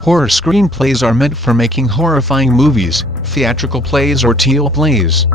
Horror screenplays are meant for making horrifying movies, theatrical plays or teleplays.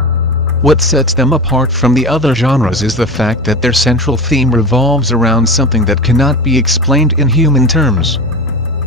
What sets them apart from the other genres is the fact that their central theme revolves around something that cannot be explained in human terms.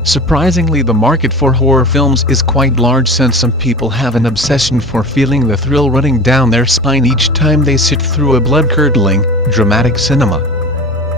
Surprisingly, the market for horror films is quite large, since some people have an obsession for feeling the thrill running down their spine each time they sit through a blood-curdling, dramatic cinema.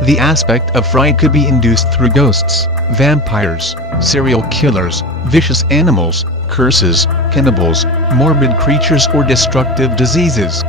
The aspect of fright could be induced through ghosts, vampires, serial killers, vicious animals, curses, cannibals, morbid creatures or destructive diseases.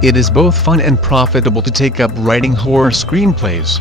It is both fun and profitable to take up writing horror screenplays.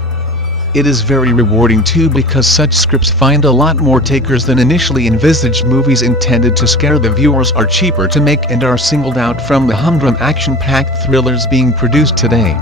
It is very rewarding too, because such scripts find a lot more takers than initially envisaged. Movies intended to scare the viewers are cheaper to make and are singled out from the humdrum action-packed thrillers being produced today.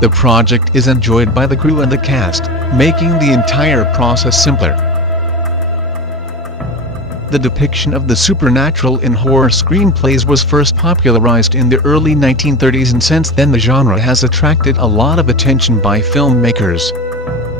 The project is enjoyed by the crew and the cast, making the entire process simpler. The depiction of the supernatural in horror screenplays was first popularized in the early 1930s, and since then the genre has attracted a lot of attention by filmmakers.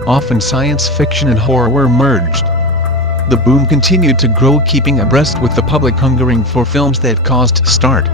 Often science fiction and horror were merged. The boom continued to grow, keeping abreast with the public hungering for films that caused start.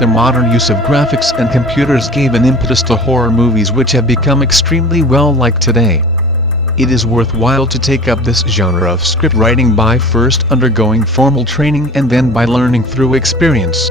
The modern use of graphics and computers gave an impetus to horror movies, which have become extremely well-liked today. It is worthwhile to take up this genre of script writing by first undergoing formal training and then by learning through experience.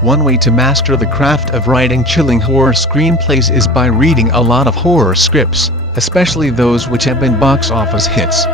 One way to master the craft of writing chilling horror screenplays is by reading a lot of horror scripts, especially those which have been box office hits.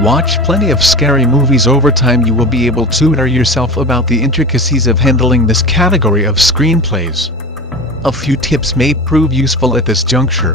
Watch plenty of scary movies. Over time you will be able to tutor yourself about the intricacies of handling this category of screenplays. A few tips may prove useful at this juncture.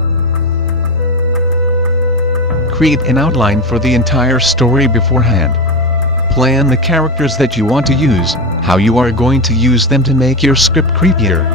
Create an outline for the entire story beforehand. Plan the characters that you want to use, how you are going to use them to make your script creepier.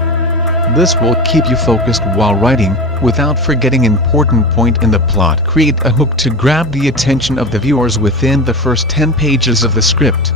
This will keep you focused while writing, without forgetting important point in the plot. Create a hook to grab the attention of the viewers within the first 10 pages of the script.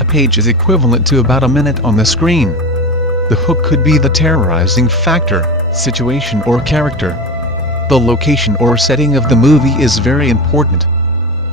A page is equivalent to about a minute on the screen. The hook could be the terrorizing factor, situation or character. The location or setting of the movie is very important.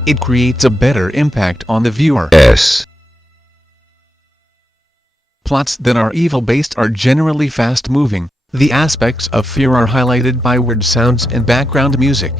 It creates a better impact on the viewer. Plots that are evil-based are generally fast-moving. The aspects of fear are highlighted by weird sounds and background music.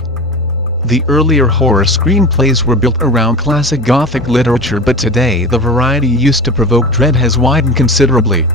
The earlier horror screenplays were built around classic Gothic literature, but today the variety used to provoke dread has widened considerably.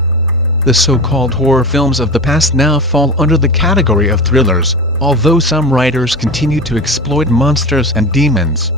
The so-called horror films of the past now fall under the category of thrillers, although some writers continue to exploit monsters and demons.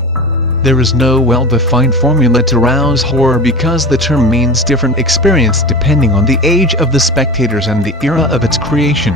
There is no well-defined formula to rouse horror, because the term means different experience depending on the age of the spectators and the era of its creation.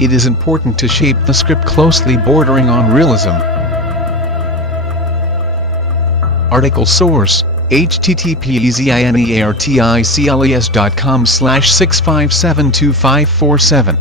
It is important to shape the script closely, bordering on realism. Article source: http://zinearticles.com/6572547